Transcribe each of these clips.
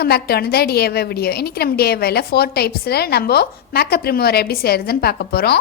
Welcome back to another DIY video. இன்றைக்கி நம்ம DIYல 4 டைப்ஸில் நம்ம மேக்கப் ரிமூவர் எப்படி செய்கிறதுன்னு பார்க்க போகிறோம்.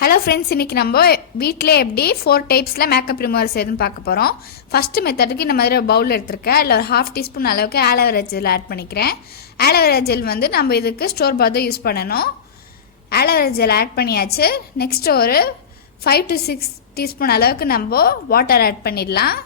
ஹலோ ஃப்ரெண்ட்ஸ், இன்றைக்கி நம்ம வீட்டிலே எப்படி 4 டைப்ஸில் மேக்கப் ரிமூவர் செய்யுதுன்னு பார்க்க போகிறோம். ஃபஸ்ட்டு மெத்தடுக்கு இந்த மாதிரி ஒரு பவுல் எடுத்துருக்கேன். அதில் ஒரு 1/2 டீஸ்பூன் அளவுக்கு ஆலோவேரா ஜெல் ஆட் பண்ணிக்கிறேன். ஆலோவேரா ஜெல் வந்து நம்ம இதுக்கு ஸ்டோர் பாத் யூஸ் பண்ணணும். ஆலோவேரா ஜெல் ஆட் பண்ணியாச்சு. நெக்ஸ்ட்டு ஒரு 5 to 6 டீஸ்பூன் அளவுக்கு நம்ம வாட்டர் ஆட் பண்ணிடலாம்.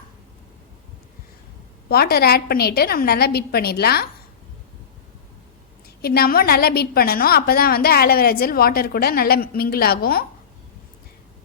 வாட்டர் ஆட் பண்ணிவிட்டு நம்ம நல்லா பீட் பண்ணிடலாம். இது நம்ம நல்லா பீட் பண்ணணும். அப்போ தான் வந்து ஆலோவேரா ஜெல் வாட்டர் கூட நல்லா மிங்கிள் ஆகும்.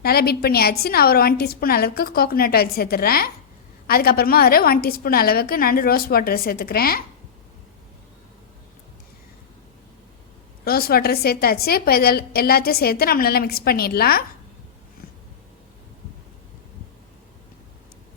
நல்லா பீட் பண்ணியாச்சு. நான் ஒரு 1 டீஸ்பூன் அளவுக்கு கோகோனட் ஆயில் சேர்த்துட்றேன். அதுக்கப்புறமா ஒரு 1 டீஸ்பூன் அளவுக்கு நான் ரோஸ் வாட்டர் சேர்த்துக்கிறேன். ரோஸ் வாட்டர் சேர்த்தாச்சு. இப்போ இதில் எல்லாத்தையும் சேர்த்து நம்ம நல்லா மிக்ஸ் பண்ணிடலாம்.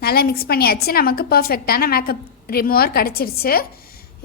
நல்லா மிக்ஸ் பண்ணியாச்சு. நமக்கு பர்ஃபெக்டான மேக்கப் ரிமூவர் கிடச்சிருச்சு.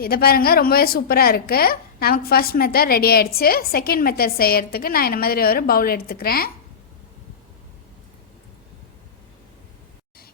இதை பாருங்கள், ரொம்பவே சூப்பராக இருக்குது. நமக்கு ஃபர்ஸ்ட் மெத்தட் ரெடி ஆகிடுச்சு. செகண்ட் மெத்தட் செய்கிறதுக்கு நான் இந்த மாதிரி ஒரு பவுல் எடுத்துக்கிறேன்.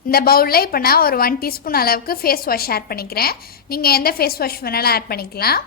இந்த பவுலில் இப்போ நான் ஒரு 1 டீஸ்பூன் அளவுக்கு ஃபேஸ் வாஷ் ஆட் பண்ணிக்கிறேன். நீங்கள் எந்த ஃபேஸ் வாஷ் வேணாலும் ஆட் பண்ணிக்கலாம்.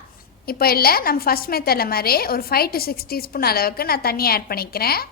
இப்போ இல்லை, நம்ம ஃபஸ்ட் மெத்தடில் மாதிரி ஒரு 5 to 6 டீஸ்பூன் அளவுக்கு நான் தண்ணி ஆட் பண்ணிக்கிறேன்.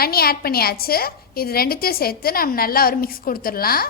தண்ணி ஆட் பண்ணியாச்சு. இது ரெண்டுத்தையும் சேர்த்து நம்ம நல்லா ஒரு மிக்ஸ் கொடுத்துடலாம்.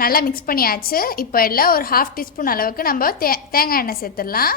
நல்லா மிக்ஸ் பண்ணியாச்சு. இப்போ இல்லை, ஒரு 1/2 டீஸ்பூன் அளவுக்கு நம்ம தேங்காய் எண்ணெய் சேர்த்துடலாம்.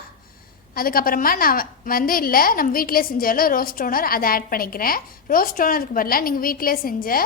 அதுக்கப்புறமா நான் வந்து இல்லை, நம்ம வீட்டிலே செஞ்சாலும் ரோஸ் டோனர் அதை ஆட் பண்ணிக்கிறேன். ரோஸ் டோனருக்கு பதிலாக நீங்கள் வீட்டிலே செஞ்ச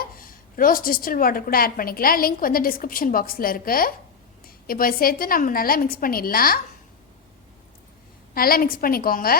ரோஸ் டிஸ்டில் வாட்டர் கூட ஆட் பண்ணிக்கலாம். லிங்க் வந்து டிஸ்கிரிப்ஷன் பாக்ஸில் இருக்குது. இப்போ சேர்த்து நம்ம நல்லா மிக்ஸ் பண்ணிடலாம். நல்லா மிக்ஸ் பண்ணிக்கோங்க.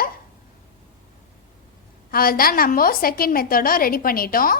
அவ்வளோதான், நம்ம செகண்ட் மெத்தடும் ரெடி பண்ணிட்டோம்.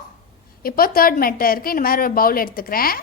இப்போ தேர்ட் மெத்தடுக்கு இந்த மாதிரி ஒரு பவுல் எடுத்துக்கிறேன்.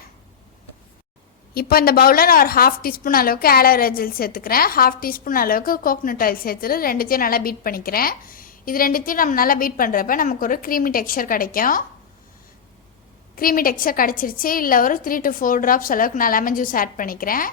இப்போ இந்த பவுலில் நான் ஒரு 1/2 டீஸ்பூன் அளவுக்கு ஆலோவேரா ஜெல் சேர்த்துக்கிறேன். 1/2 டீஸ்பூன் அளவுக்கு கோகோனட் ஆயில் சேர்த்துட்டு ரெண்டுத்தையும் நல்லா பீட் பண்ணிக்கிறேன். இது ரெண்டுத்தையும் நம்ம நல்லா பீட் பண்ணுறப்ப நமக்கு ஒரு க்ரீமி டெக்ஸ்சர் கிடைக்கும். க்ரீமி டெக்ஸ்சர் கிடச்சிருச்சு. இல்லை ஒரு 3 to 4 ட்ராப்ஸ் அளவுக்கு நான் லெமன் ஜூஸ் ஆட் பண்ணிக்கிறேன்.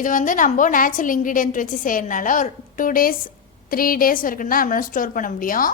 இது வந்து நம்ம நேச்சுரல் இன்க்ரீடியன்ட் வச்சு செய்யறதுனால ஒரு 2 days 3 days வரைக்கும் தான் நம்மளால் ஸ்டோர் பண்ண முடியும்.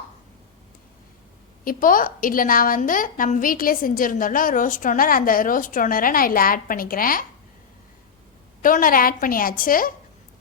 இப்போது இதில் நான் வந்து நம்ம வீட்டிலே செஞ்சுருந்தோம்ல ரோஸ் டோனர், அந்த ரோஸ் டோனரை நான் இதில் ஆட் பண்ணிக்கிறேன். டோனர் ஆட் பண்ணியாச்சு.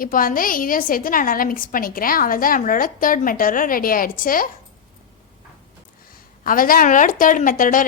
இப்போ வந்து இதையும் சேர்த்து நான் நல்லா மிக்ஸ் பண்ணிக்கிறேன். அவள் தான் நம்மளோட தேர்ட் மெத்தடும் ரெடி ஆகிடுச்சு.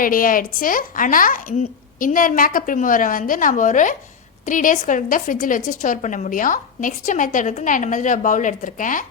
ரெடி ஆகிடுச்சு. ஆனால் இந்த மேக்கப் ரிமூவரை வந்து நம்ம ஒரு 3 days கழித்து தான் ஃப்ரிட்ஜில் வச்சு ஸ்டோர் பண்ண முடியும். நெக்ஸ்ட் மெத்தடுக்கு நான் இந்த மாதிரி ஒரு பவுல் எடுத்திருக்கேன்.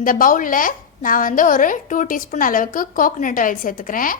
இந்த பவுலில் நான் வந்து ஒரு 2 டீஸ்பூன் அளவுக்கு கோகோனட் ஆயில் சேர்த்துக்கிறேன்.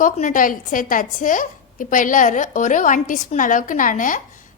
கோகோனட் ஆயில் சேர்த்தாச்சு. இப்போ எல்லோரும் ஒரு 1 டீஸ்பூன் அளவுக்கு நான்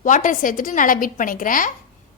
வாட்டர் சேர்த்துட்டு நல்லா பீட் பண்ணிக்கிறேன்.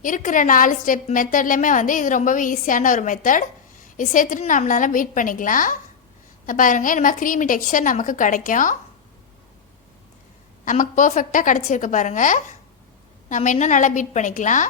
இருக்கிற 4 ஸ்டெப் மெத்தட்லேயுமே வந்து இது ரொம்பவே ஈஸியான ஒரு மெத்தட். இது சேர்த்துட்டு நம்ம நல்லா பீட் பண்ணிக்கலாம். பாருங்கள், இந்த மாதிரி க்ரீமி டெக்ஸ்சர் நமக்கு கிடைக்கும். நமக்கு பர்ஃபெக்டாக கிடச்சிருக்கு பாருங்கள். நம்ம இன்னும் நல்லா பீட் பண்ணிக்கலாம்.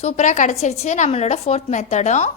சூப்பராக கிடச்சிருச்சு நம்மளோட 4th மெத்தடும்.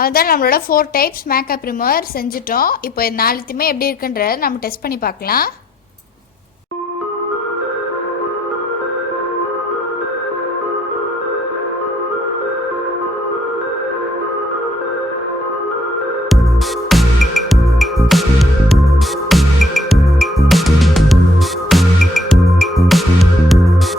அதுதான் நம்மளோட 4 டைப்ஸ் மேக்கப் ரிமூவர் செஞ்சுட்டோம். இப்போ இது 4த்தையுமே எப்படி இருக்குன்றத நம்ம டெஸ்ட் பண்ணி பார்க்கலாம்.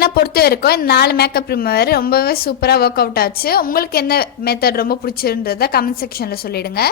என்னை பொறுத்த வரைக்கும் இந்த 4 மேக்கப் ரிமூவர் ரொம்பவே சூப்பராக ஒர்க் அவுட் ஆச்சு. உங்களுக்கு எந்த மெத்தட் ரொம்ப பிடிச்சிருந்ததை கமெண்ட் செக்ஷனில் சொல்லிவிடுங்க.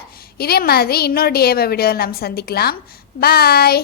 இதே மாதிரி இன்னொரு டிஏவை வீடியோவில் நம்ம சந்திக்கலாம். பாய்.